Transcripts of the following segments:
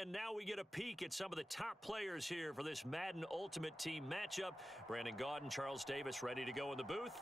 and now we get a peek at some of the top players here for this Madden Ultimate Team matchup. Brandon Gaudin, Charles Davis ready to go in the booth.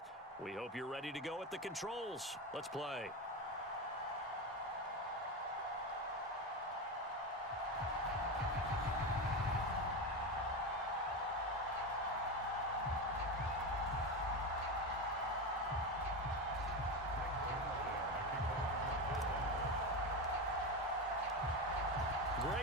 We hope you're ready to go at the controls. Let's play.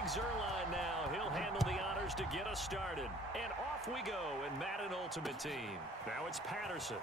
Zerline now. He'll handle the honors to get us started. And off we go in Madden Ultimate Team. Now it's Patterson.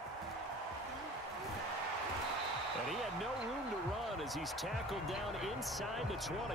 And he had no room to run as he's tackled down inside the 20.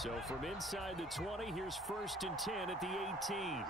So from inside the 20, here's 1st and 10 at the 18.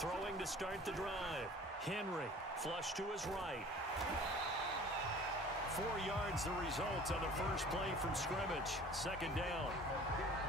Throwing to start the drive. Henry, flush to his right. 4 yards the result on the first play from scrimmage. 2nd down.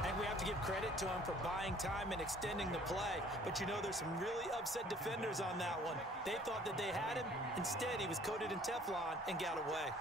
And we have to give credit to him for buying time and extending the play. But you know, there's some really upset defenders on that one. They thought that they had him. Instead, he was coated in Teflon and got away.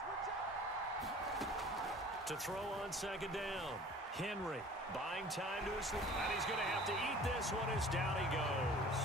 To throw on 2nd down. Henry buying time to his, and he's going to have to eat this one as down he goes.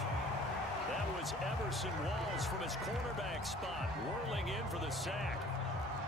That was Everson Walls from his cornerback spot, whirling in for the sack.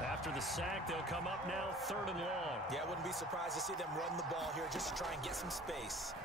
After the sack, they'll come up now 3rd and long. Yeah, I wouldn't be surprised to see them run the ball here just to try and get some space.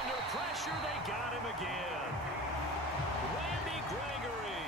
Under pressure, they got him again. Randy Gregory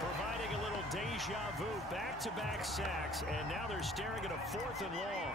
providing a little deja vu, back-to-back sacks, and now they're staring at a 4th and long.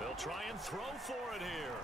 They'll try and throw for it here.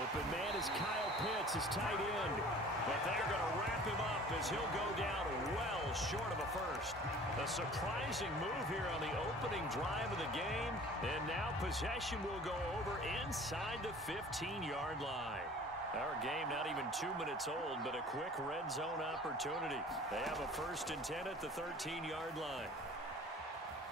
Open man is Kyle Pitts, his tight end. But they're going to wrap him up as he'll go down well short of a first. A surprising move here on the opening drive of the game. And now possession will go over inside the 15-yard line. Our game not even 2 minutes old, but a quick red zone opportunity. They have a 1st and 10 at the 13-yard line.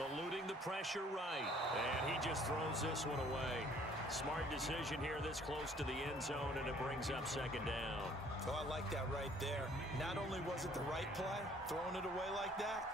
Eluding the pressure right. And he just throws this one away. Smart decision here this close to the end zone, and it brings up 2nd down. Oh, I like that right there. Not only was it the right play, throwing it away like that,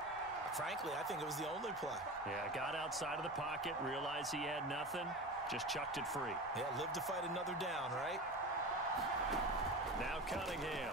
frankly, I think it was the only play. Yeah, got outside of the pocket, realized he had nothing, just chucked it free. Yeah, live to fight another down, right? Now Cunningham.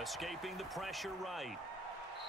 Escaping the pressure right.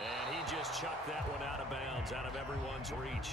And he just chucked that one out of bounds, out of everyone's reach.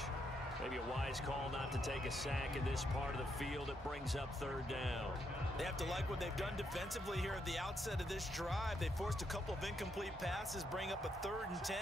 Maybe a wise call not to take a sack in this part of the field. It brings up 3rd down. They have to like what they've done defensively here at the outset of this drive. They forced a couple of incomplete passes, bring up a 3rd and 10.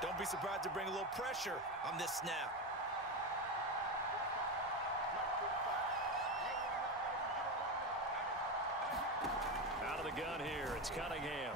Don't be surprised to bring a little pressure on this snap. Out of the gun here, it's Cunningham.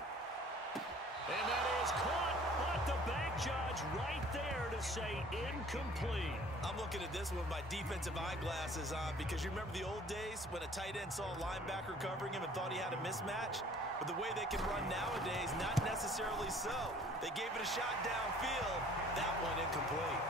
And that is caught, but the back judge right there to say incomplete. I'm looking at this with my defensive eyeglasses on because you remember the old days when a tight end saw a linebacker covering him and thought he had a mismatch? But the way they can run nowadays, not necessarily so. They gave it a shot downfield. That one incomplete.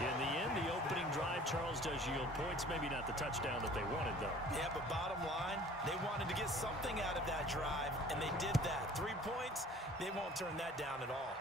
In the end, the opening drive, Charles, does yield points. Maybe not the touchdown that they wanted, though. Yeah, but bottom line, they wanted to get something out of that drive, and they did that. 3 points, they won't turn that down at all.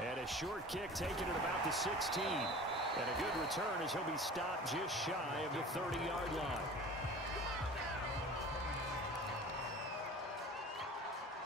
And a short kick taken at about the 16. And a good return as he'll be stopped just shy of the 30-yard line.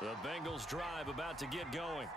The Bengals drive about to get going.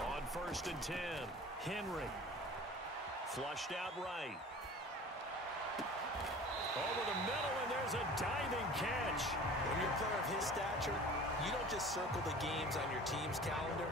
On 1st and 10, Henry. Flushed out right. Over the middle, and there's a diving catch. When you're a player of his stature, you don't just circle the games on your team's calendar.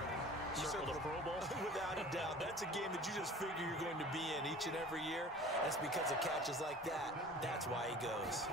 You circle the Pro Bowl? Without a doubt. That's a game that you just figure you're going to be in each and every year. That's because of catches like that. That's why he goes.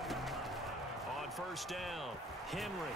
On 1st down, Henry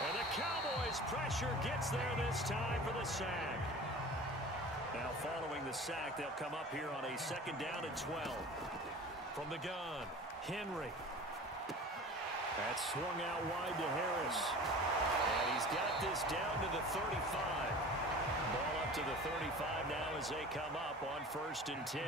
And the Cowboys' pressure gets there this time for the sack. Now following the sack, they'll come up here on a 2nd down and 12. From the gun, Henry. That's swung out wide to Harris. And he's got this down to the 35. Ball up to the 35 now as they come up on 1st and 10.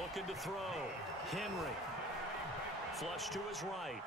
Looking to throw. Henry. Flush to his right.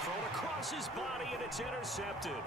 Thrown across his body, and it's intercepted.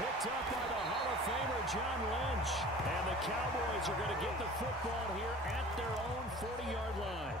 Picked up by the Hall of Famer John Lynch. And the Cowboys are going to get the football here at their own 40-yard line.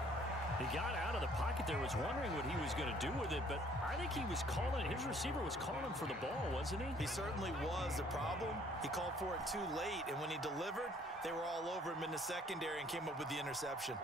He got out of the pocket there, was wondering what he was going to do with it, but I think he was calling, his receiver was calling for the ball, wasn't he? He certainly was. The problem, he called for it too late, and when he delivered, they were all over him in the secondary and came up with the interception.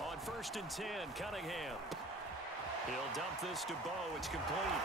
On 1st and 10, Cunningham. He'll dump this to Bo. It's complete.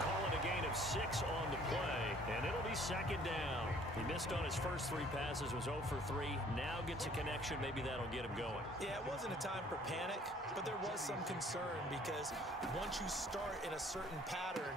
Call it a gain of 6 on the play, and it'll be 2nd down. He missed on his first 3 passes, was 0 for 3. Now gets a connection. Maybe that'll get him going. Yeah, it wasn't a time for panic, but there was some concern because once you start in a certain pattern,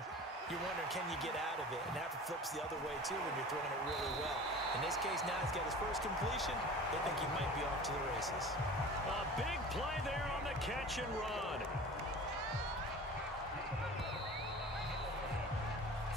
you're wondering, can you get out of it? And that flips the other way, too, when you're throwing it really well. In this case, now he's got his first completion. They think he might be off to the races. A big play there on the catch and run.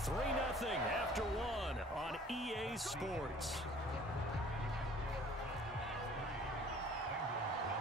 3-0 after 1 on EA Sports.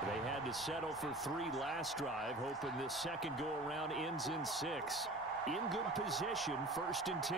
They had to settle for 3 last drive, hoping this second go-around ends in 6. In good position, 1st and 10.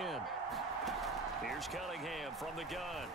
Here's Cunningham from the gun.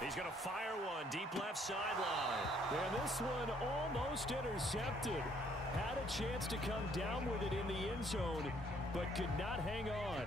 He's going to fire one deep left sideline. And this one almost intercepted. Had a chance to come down with it in the end zone, but could not hang on.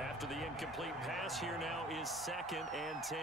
After the incomplete pass, here now is 2nd and 10.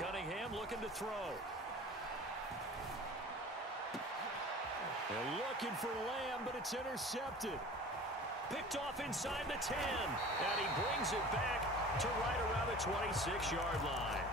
Cunningham looking to throw. They're looking for Lamb, but it's intercepted. Picked off inside the 10. And he brings it back to right around the 26-yard line.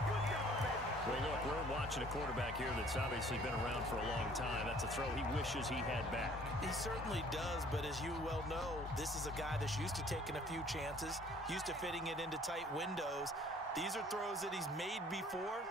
Well, look, we're watching a quarterback here that's obviously been around for a long time. That's a throw he wishes he had back. He certainly does, but as you well know, this is a guy that's used to taking a few chances, used to fitting it into tight windows. These are throws that he's made before.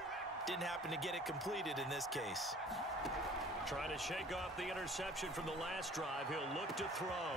Didn't happen to get it completed in this case. Trying to shake off the interception from the last drive. He'll look to throw.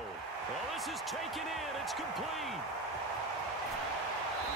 Well, this is taken in. It's complete.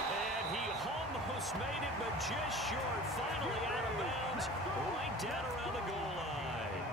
And he almost made it, but just short. Finally out of bounds, right down around the goal line.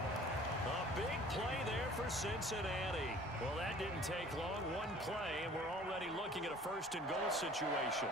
A big play there for Cincinnati. Well, that didn't take long. One play, and we're already looking at a 1st and goal situation.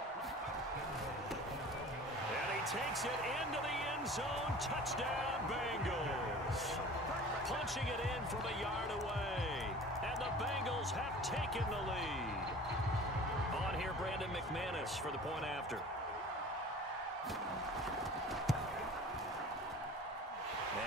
And he takes it into the end zone. Touchdown, Bengals. Punching it in from a yard away. And the Bengals have taken the lead. On here, Brandon McManus for the point after.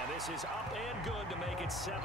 And this is up and good to make it 7-3.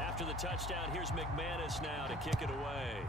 After the touchdown, here's McManus now to kick it away.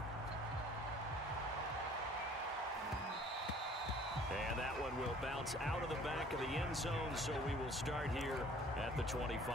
And that one will bounce out of the back of the end zone, so we will start here at the 25.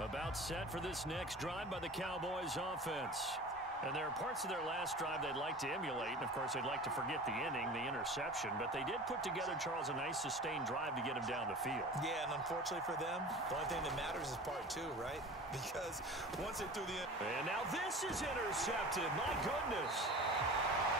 About set for this next drive by the Cowboys offense. And there are parts of their last drive they'd like to emulate, and of course they'd like to forget the inning, the interception, but they did put together, Charles, a nice sustained drive to get him down the field. Yeah, and unfortunately for them, the only thing that matters is part 2, right? Because once they threw the... And now this is intercepted. My goodness.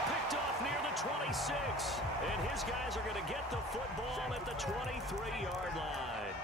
Picked off near the 26. And his guys are going to get the football at the 23-yard line.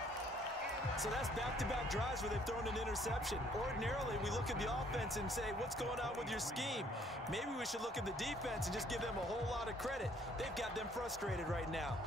So that's back-to-back drives where they've thrown an interception. Ordinarily, we look at the offense and say, what's going on with your scheme? Maybe we should look at the defense and just give them a whole lot of credit. They've got them frustrated right now.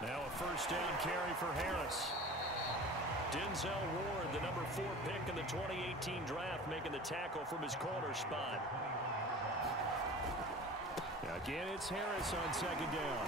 Now a 1st down carry for Harris. Denzel Ward, the number 4 pick in the 2018 draft, making the tackle from his corner spot. Again, it's Harris on second down.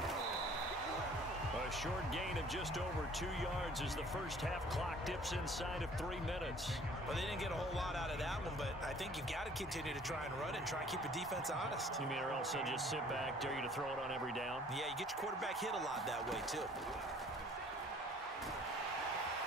A short gain of just over 2 yards as the first half clock dips inside of 3 minutes. Well, they didn't get a whole lot out of that one, but I think you've got to continue to try and run it and try and keep the defense honest. You mean, or else they'll just sit back, dare you to throw it on every down? Yeah, you get your quarterback hit a lot that way, too.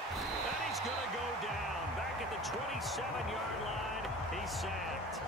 And he's going to go down. Back at the 27-yard line, he's sacked.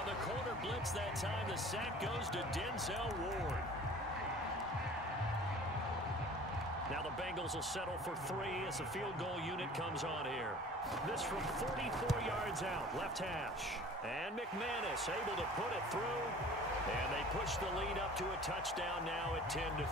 On the corner blitz that time, the sack goes to Denzel Ward. Now the Bengals will settle for 3 as the field goal unit comes on here. This from 44 yards out, left hash. And McManus able to put it through. And they push the lead up to a touchdown now at 10-3.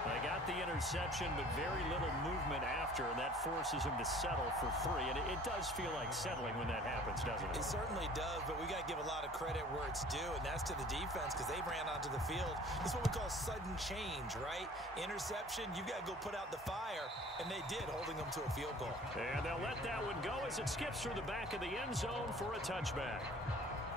They got the interception, but very little movement after, and that forces him to settle for 3. And it does feel like settling when that happens, doesn't it? It certainly does, but we got to give a lot of credit where it's due, and that's to the defense because they ran onto the field. This is what we call sudden change, right? Interception, you got to go put out the fire, and they did, holding them to a field goal. And they'll let that one go as it skips through the back of the end zone for a touchback.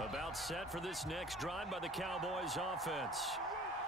About set for this next drive by the Cowboys offense.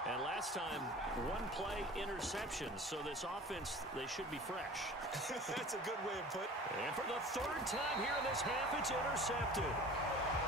And last time, 1 play interception. So this offense, they should be fresh. That's a good way of putting it. And for the 3rd time here in this half, it's intercepted.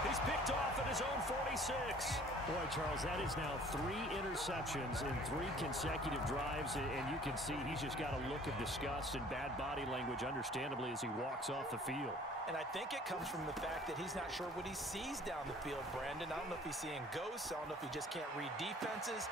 He's picked off at his own 46. Boy, Charles, that is now 3 interceptions in 3 consecutive drives. And you can see he's just got a look of disgust and bad body language, understandably, as he walks off the field. And I think it comes from the fact that he's not sure what he sees down the field, Brandon. I don't know if he's seeing ghosts. I don't know if he just can't read defenses.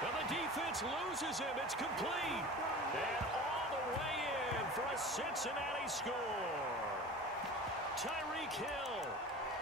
Well, the defense loses him. It's complete. And all the way in for a Cincinnati score. Tyreek Hill,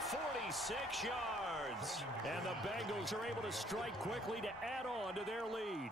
46 yards. And the Bengals are able to strike quickly to add on to their lead.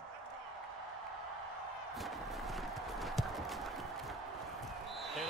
And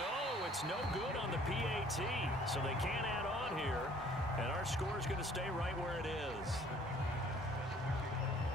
it's no good on the PAT, so they can't add on here. And our score is going to stay right where it is.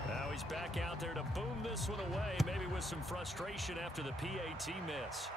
Now he's back out there to boom this one away, maybe with some frustration after the PAT miss.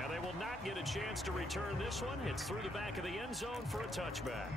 And they will not get a chance to return this one. It's through the back of the end zone for a touchback.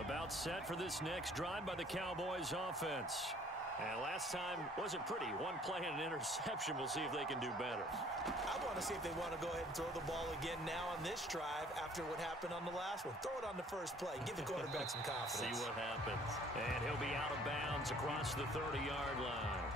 About set for this next drive by the Cowboys offense. And last time wasn't pretty. 1 play and an interception. We'll see if they can do better. I want to see if they want to go ahead and throw the ball again now on this drive after what happened on the last one. Throw it on the first play. Give the quarterback some confidence. See what happens. And he'll be out of bounds across the 30-yard line.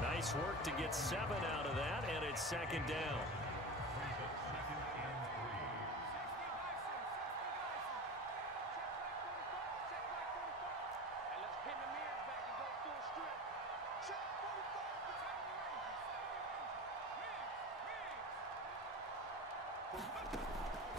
Nice work to get 7 out of that, and it's 2nd down.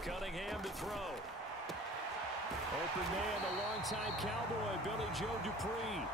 Cunningham to throw. Open man, the longtime Cowboy, Billy Joe Dupree.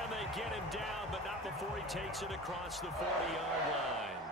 And they get him down, but not before he takes it across the 40-yard line.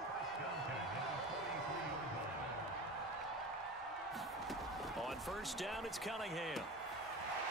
On 1st down, it's Cunningham.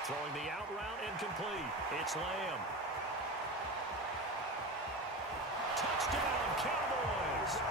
Throwing the out route and complete. It's Lamb. Touchdown, Cowboys!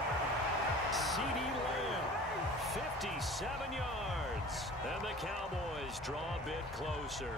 CeeDee Lamb, 57 yards. And the Cowboys draw a bit closer.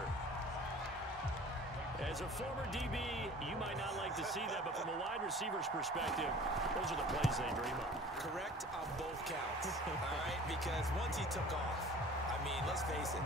As a former DB, you might not like to see that, but from a wide receiver's perspective, those are the plays they dream of. Correct on both counts, all right? Because once he took off, I mean, let's face it,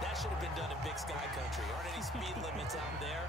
that should have been done in Big Sky Country. Aren't any speed limits out there?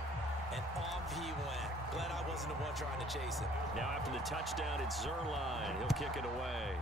And off he went. Glad I wasn't the one trying to chase it. Now after the touchdown, it's Zerline. He'll kick it away.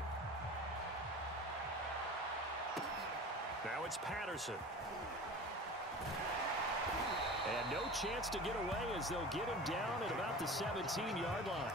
Now it's Patterson. And no chance to get away as they'll get him down at about the 17-yard line.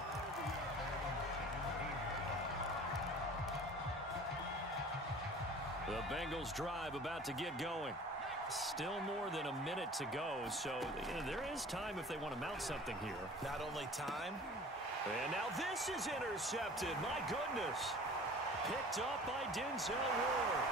The Bengals drive about to get going. Still more than a minute to go, so there is time if they want to mount something here. Not only time. And now this is intercepted. My goodness. Picked up by Denzel Ward.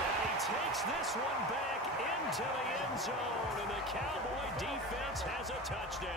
And he takes this one back into the end zone. And the the Cowboy defense has a touchdown.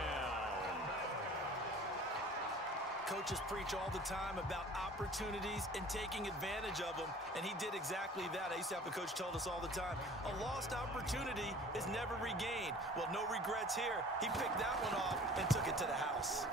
Coaches preach all the time about opportunities and taking advantage of them, and he did exactly that. I used to have a coach tell us all the time, a lost opportunity is never regained. Well, no regrets here. He picked that one off and took it to the house.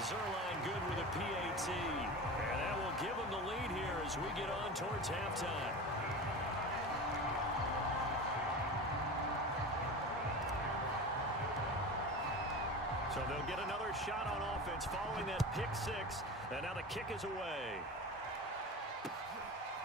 Zerline good with a PAT, and that will give him the lead here as we get on towards halftime. So they'll get another shot on offense following that pick six, and now the kick is away.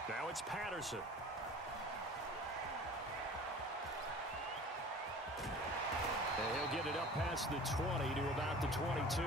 Now it's Patterson. And he'll get it up past the 20 to about the 22.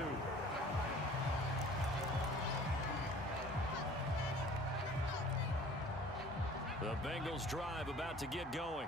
The Bengals drive about to get going.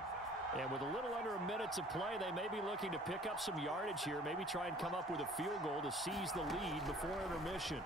And with a little under a minute to play, they may be looking to pick up some yardage here, maybe try and come up with a field goal to seize the lead before intermission.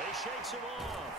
He shakes him off.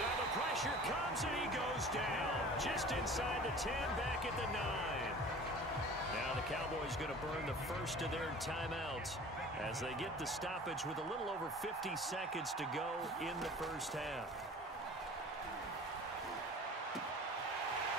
Now the pressure comes and he goes down. Just inside the 10, back at the 9. Now the Cowboys going to burn the first of their timeouts as they get the stoppage with a little over 50 seconds to go in the first half.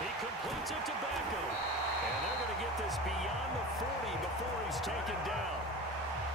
He completes it to Beckham. And they're going to get this beyond the 40 before he's taken down.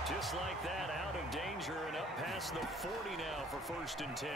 Just like that, out of danger and up past the 40 now for 1st and 10.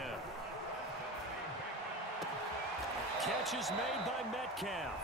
Catch is made by Metcalf.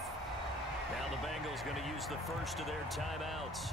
Now the Bengals going to use the first of their timeouts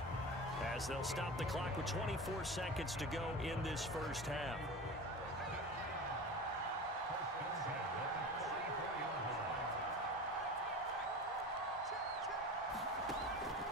as they'll stop the clock with 24 seconds to go in this first half.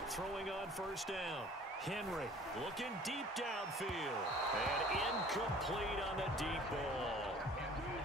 Throwing on first down. Henry looking deep downfield. And incomplete on the deep ball.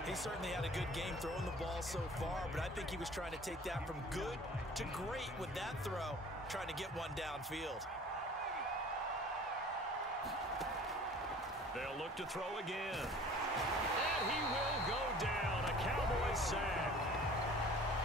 He certainly had a good game throwing the ball so far, but I think he was trying to take that from good to great with that throw, trying to get one downfield. They'll look to throw again. And he will go down. A Cowboys sack.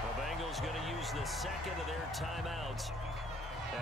The Bengals going to use the second of their timeouts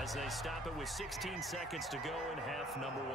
as they stop it with 16 seconds to go in half number 1.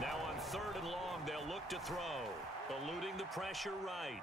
Now on 3rd and long, they'll look to throw. Eluding the pressure right.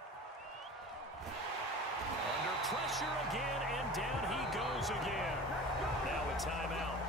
Under pressure again, and down he goes again. Now a timeout.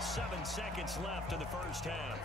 7 seconds left in the first half.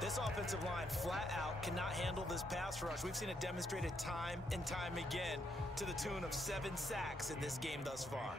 This offensive line flat out cannot handle this pass rush. We've seen it demonstrated time and time again to the tune of 7 sacks in this game thus far.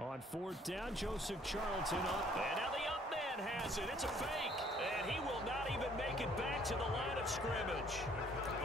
On 4th down, Joseph Charlton up. And now the up man has it. It's a fake. And he will not even make it back to the line of scrimmage.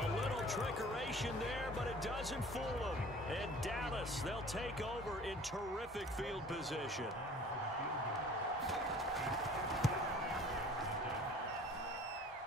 A little trickeration there, but it doesn't fool him. And Dallas, they'll take over in terrific field position.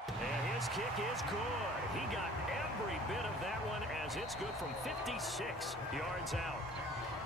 And his kick is good. He got every bit of that one as it's good from 56 yards out.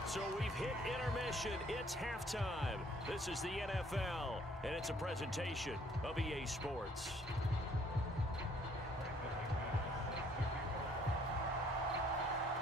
So we've hit intermission. It's halftime. This is the NFL, and it's a presentation of EA Sports.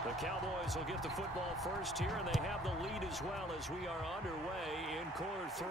The Cowboys will get the football first here, and they have the lead as well as we are underway in quarter 3.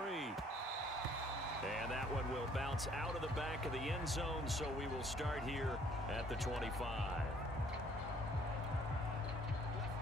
And that one will bounce out of the back of the end zone, so we will start here at the 25.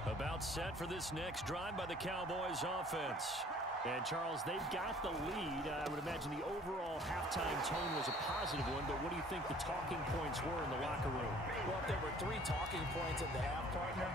About set for this next drive by the Cowboys offense. And, Charles, they've got the lead. I would imagine the overall halftime tone was a positive one, but what do you think the talking points were in the locker room? Well, if there were 3 talking points at the half, partner,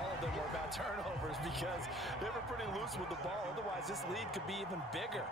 all of them were about turnovers because they were pretty loose with the ball. Otherwise, this lead could be even bigger.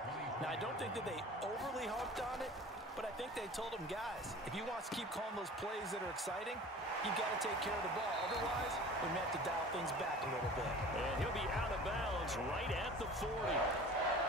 Now, I don't think that they overly harped on it, but I think they told them, guys, if you want to keep calling those plays that are exciting, you've got to take care of the ball. Otherwise, we may have to dial things back a little bit. And he'll be out of bounds right at the 40.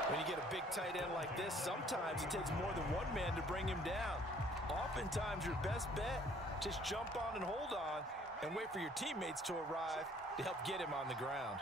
When you get a big tight end like this, sometimes it takes more than one man to bring him down. Oftentimes, your best bet, just jump on and hold on and wait for your teammates to arrive to help get him on the ground.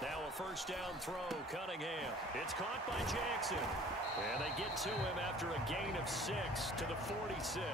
Now a first down throw, Cunningham. It's caught by Jackson. And they get to him after a gain of 6 to the 46.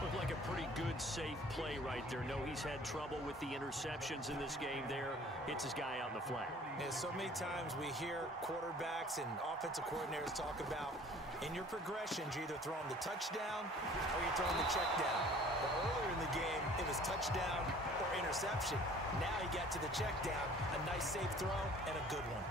Looked like a pretty good, safe play right there. No, he's had trouble with the interceptions in this game there. Hits his guy out in the flat. Yeah, so many times we hear quarterbacks and offensive coordinators talk about in your progressions, you're either throwing the touchdown or you're throwing the check down. But earlier in the game, it was touchdown or interception. Now he got to the check down, a nice safe throw and a good one.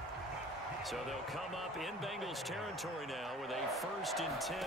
So they'll come up in Bengals territory now with a 1st and 10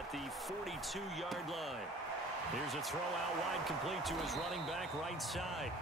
at the 42-yard line. Here's a throw out wide, complete to his running back right side.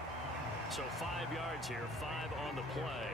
So 5 yards here, 5 on the play.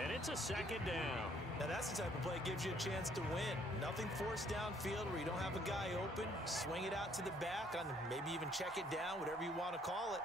And it's a 2nd down. Now that's the type of play that gives you a chance to win. Nothing forced downfield where you don't have a guy open. Swing it out to the back, on maybe even check it down, whatever you want to call it.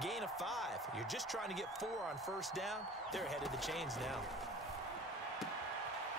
Gain of 5. You're just trying to get 4 on 1st down. They're ahead of the chains now.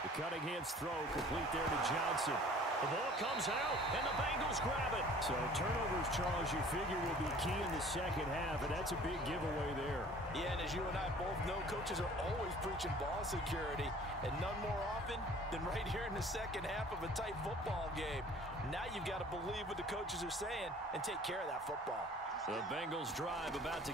The Cunningham's throw complete there to Johnson. The ball comes out, and the Bengals grab it. So turnovers, Charles, you figure will be key in the 2nd half, and that's a big giveaway there. Yeah, and as you and I both know, coaches are always preaching ball security, and none more often than right here in the 2nd half of a tight football game. Now you've got to believe what the coaches are saying and take care of that football. The Bengals drive about to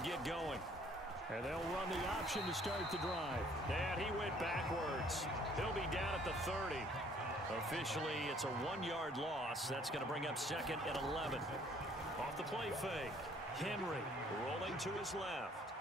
get going. And they'll run the option to start the drive. And he went backwards. He'll be down at the 30. Officially, it's a 1-yard loss. That's going to bring up 2nd and 11. Off the play fake. Henry rolling to his left.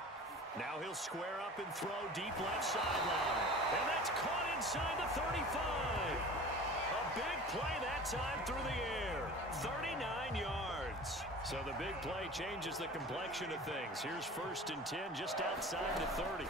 Now he'll square up and throw deep left sideline. And that's caught inside the 35. A big play that time through the air. 39 yards. So the big play changes the complexion of things. Here's 1st and 10 just outside the 30.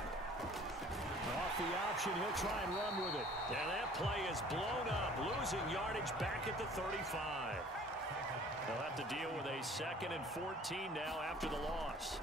Off the option, he'll try and run with it. And that play is blown up, losing yardage back at the 35. They'll have to deal with a 2nd and 14 now after the loss.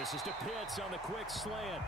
This is to Pitts on the quick slant.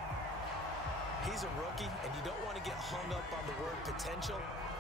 He's a rookie, and you don't want to get hung up on the word potential.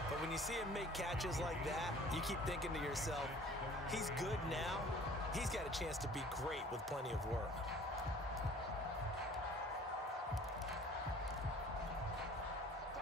But when you see him make catches like that, you keep thinking to yourself, he's good now. He's got a chance to be great with plenty of work.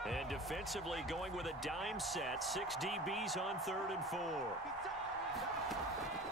And defensively going with a dime set. 6 DBs on 3rd and 4.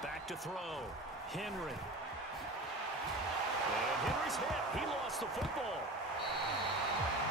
Back to throw. Henry. And Henry's hit. He lost the football.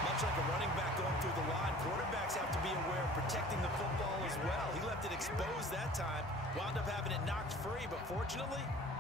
Much like a running back going through the line, quarterbacks have to be aware of protecting the football as well. He left it exposed that time, wound up having it knocked free, but fortunately,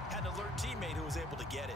had an alert teammate who was able to get it.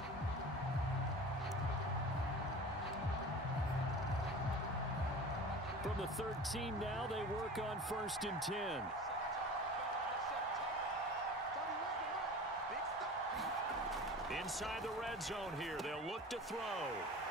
From the 13 now, they work on 1st and 10. Inside the red zone here, they'll look to throw.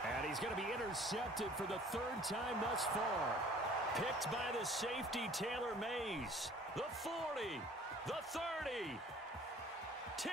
And he's going to be intercepted for the 3rd time thus far. Picked by the safety, Taylor Mays. The 40, the 30, 10.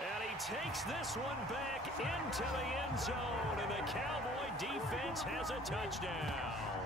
And he takes this one back into the end zone, and the Cowboy defense has a touchdown.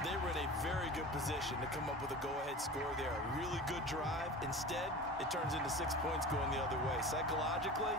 They were in a very good position to come up with a go-ahead score there. A really good drive. Instead, it turns into 6 points going the other way. Psychologically,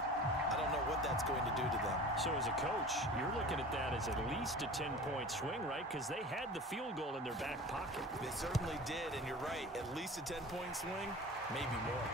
I don't know what that's going to do to them. So as a coach, you're looking at that as at least a 10-point swing, right? Because they had the field goal in their back pocket. They certainly did, and you're right. At least a 10-point swing, maybe more.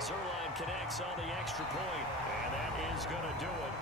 Zerline connects on the extra point, and that is going to do it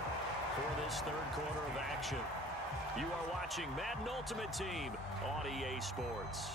for this 3rd quarter of action. You are watching Madden Ultimate Team on EA Sports.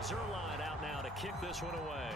Zerline out now to kick this one away.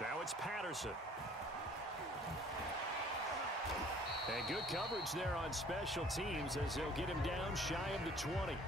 Now it's Patterson. And good coverage there on special teams as they'll get him down shy of the 20.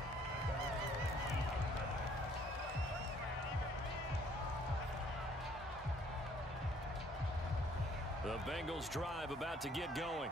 The Bengals drive about to get going.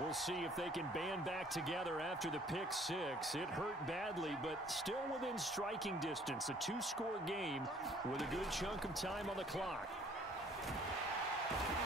We'll see if they can band back together after the pick 6. It hurt badly, but still within striking distance. A 2-score game with a good chunk of time on the clock.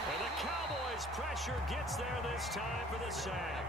And the Cowboys' pressure gets there this time for the sack.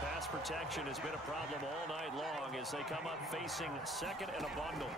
Pass protection has been a problem all night long as they come up facing 2nd and a bundle.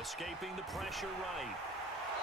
Escaping the pressure right.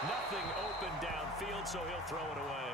Nothing open downfield, so he'll throw it away.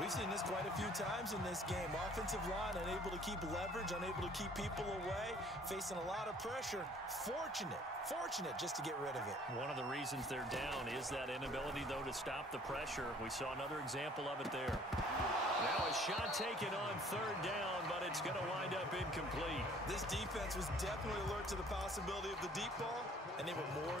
We've seen this quite a few times in this game. Offensive line unable to keep leverage, unable to keep people away, facing a lot of pressure. Fortunate just to get rid of it. One of the reasons they're down is that inability, though, to stop the pressure. We saw another example of it there. Now a shot taken on third down, but it's going to wind up incomplete. This defense was definitely alert to the possibility of the deep ball, and they were more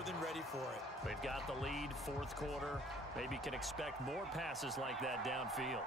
than ready for it. They've got the lead, fourth quarter. Maybe can expect more passes like that downfield.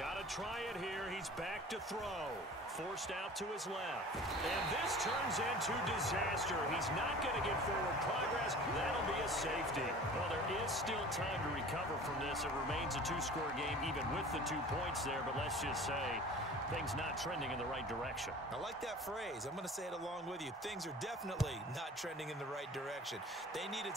Got to try it here. He's back to throw. Forced out to his left. And this turns into disaster. He's not going to get forward progress. That'll be a safety. Well, there is still time to recover from this. It remains a two-score game even with the 2 points there. But let's just say things not trending in the right direction. I like that phrase. I'm going to say it along with you. Things are definitely not trending in the right direction. They needed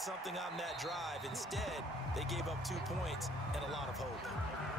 something on that drive. Instead, they gave up 2 points and a lot of hope.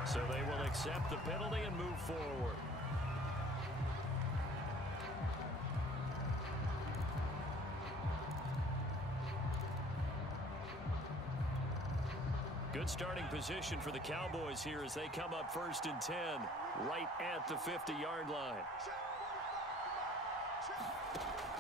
So they will accept the penalty and move forward. Good starting position for the Cowboys here as they come up 1st and 10, right at the 50-yard line.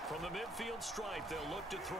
From the midfield stripe, they'll look to throw.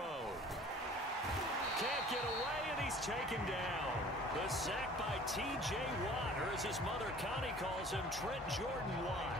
Can't get away, and he's taken down. The sack by T.J. Watt, or as his mother Connie calls him, Trent Jordan Watt.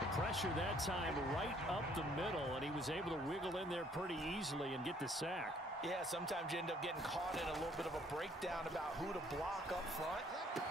The pressure that time right up the middle, and he was able to wiggle in there pretty easily and get the sack. Yeah, sometimes you end up getting caught in a little bit of a breakdown about who to block up front,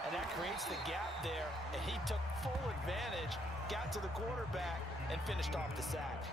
and that creates the gap there, and he took full advantage, got to the quarterback, and finished off the sack.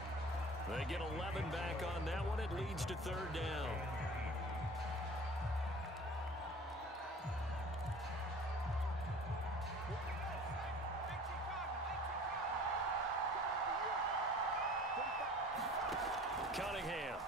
They get 11 back on that one. It leads to third down. Cunningham.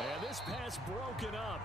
And this pass broken up.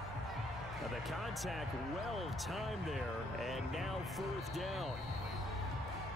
Now the contact well timed there, and now 4th down.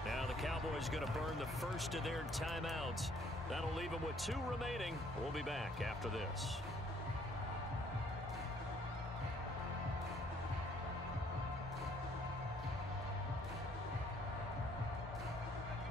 Now the Cowboys going to burn the first of their timeouts. That'll leave them with 2 remaining. We'll be back after this.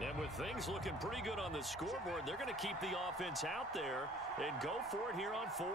And with things looking pretty good on the scoreboard, they're going to keep the offense out there and go for it here on 4th.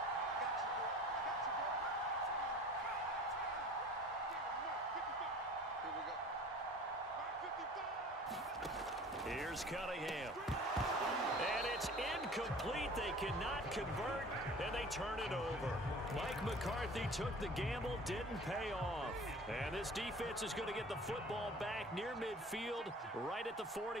Here's Cunningham. And it's incomplete. They cannot convert, and they turn it over. Mike McCarthy took the gamble, didn't pay off. And this defense is going to get the football back near midfield, right at the 48.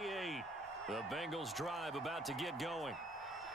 The Bengals drive about to get going.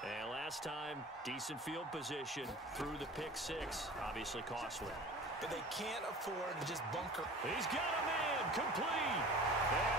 And last time, decent field position through the pick 6. Obviously costly. But they can't afford to just bunker. He's got a man, complete. And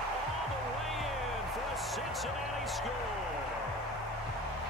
all the way in for a Cincinnati score.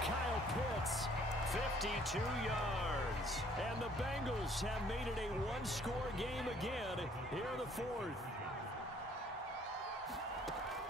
Kyle Pitts, 52 yards. And the Bengals have made it a one-score game again here in the 4th.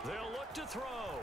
They'll look to throw.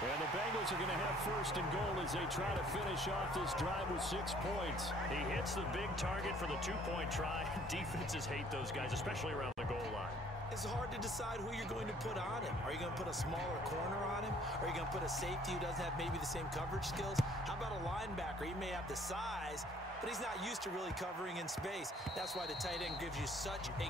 And the Bengals are going to have 1st and goal as they try to finish off this drive with 6 points. He hits the big target for the 2-point try. Defenses hate those guys, especially around the goal line. It's hard to decide who you're going to put on him. Are you going to put a smaller corner on him? Are you going to put a safety who doesn't have maybe the same coverage skills? How about a linebacker? He may have the size, but he's not used to really covering in space. That's why the tight end gives you such a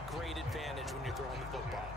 great advantage when you're throwing the football.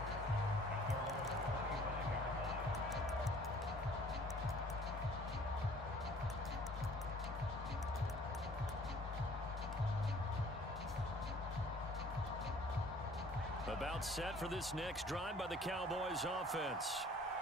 About set for this next drive by the Cowboys offense.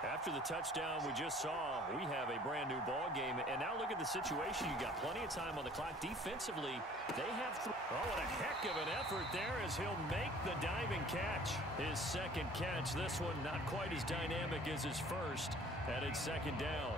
After the touchdown we just saw, we have a brand new ball game. And now look at the situation. You got plenty of time on the clock. Defensively, they have what a heck of an effort there as he'll make the diving catch. His second catch. This one not quite as dynamic as his first. And it's 2nd down.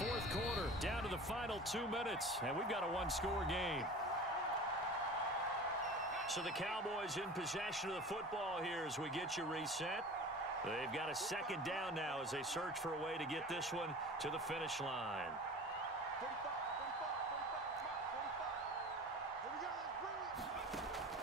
4th quarter, down to the final 2 minutes. And we've got a one-score game. So the Cowboys in possession of the football here as we get you reset. They've got a second down now as they search for a way to get this one to the finish line.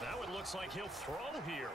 That one looks like he'll throw here.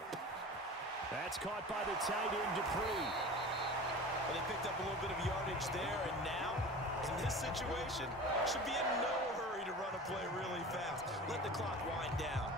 That's caught by the tight end, Dupree. Well, they picked up a little bit of yardage there, and now, in this situation, should be in no hurry to run a play really fast. Let the clock wind down.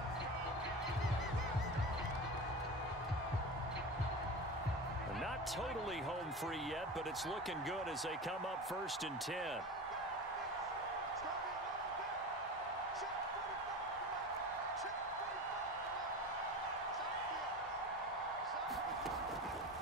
Not totally home free yet, but it's looking good as they come up 1st and 10.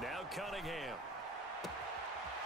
Now Cunningham.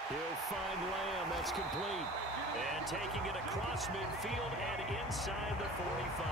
He'll find Lamb. That's complete. And taking it across midfield and inside the 45.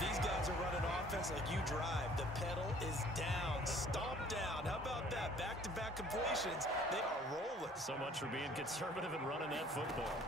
These guys are running offense like you drive. The pedal is down. Stomp down. How about that? Back-to-back completions. They are rolling. So much for being conservative and running that football.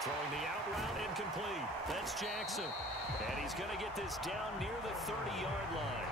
Throwing the out route incomplete. That's Jackson. And he's going to get this down near the 30-yard line.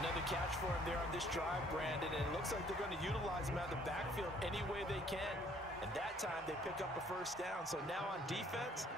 Another catch for him there on this drive, Brandon. And it looks like they're going to utilize him out of the backfield any way they can. And that time they pick up a first down. So now on defense,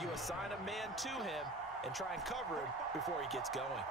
you assign a man to him and try and cover him before he gets going.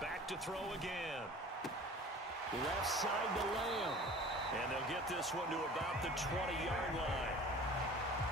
Back to throw again. Left side to Lamb. And they'll get this one to about the 20-yard line.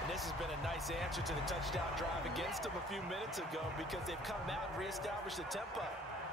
And this has been a nice answer to the touchdown drive against them a few minutes ago because they've come out and reestablished the tempo.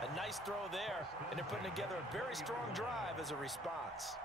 A nice throw there, and they're putting together a very strong drive as a response.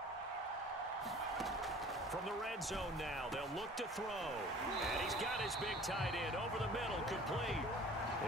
From the red zone now, they'll look to throw. And he's got his big tight end over the middle, complete.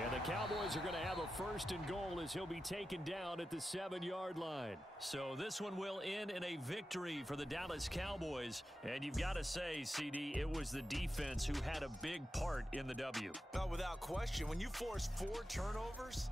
And the Cowboys are going to have a 1st and goal as he'll be taken down at the 7-yard line. So this one will end in a victory for the Dallas Cowboys. And you've got to say, CD, it was the defense who had a big part in the W. Oh, without question. When you force 4 turnovers,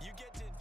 you get to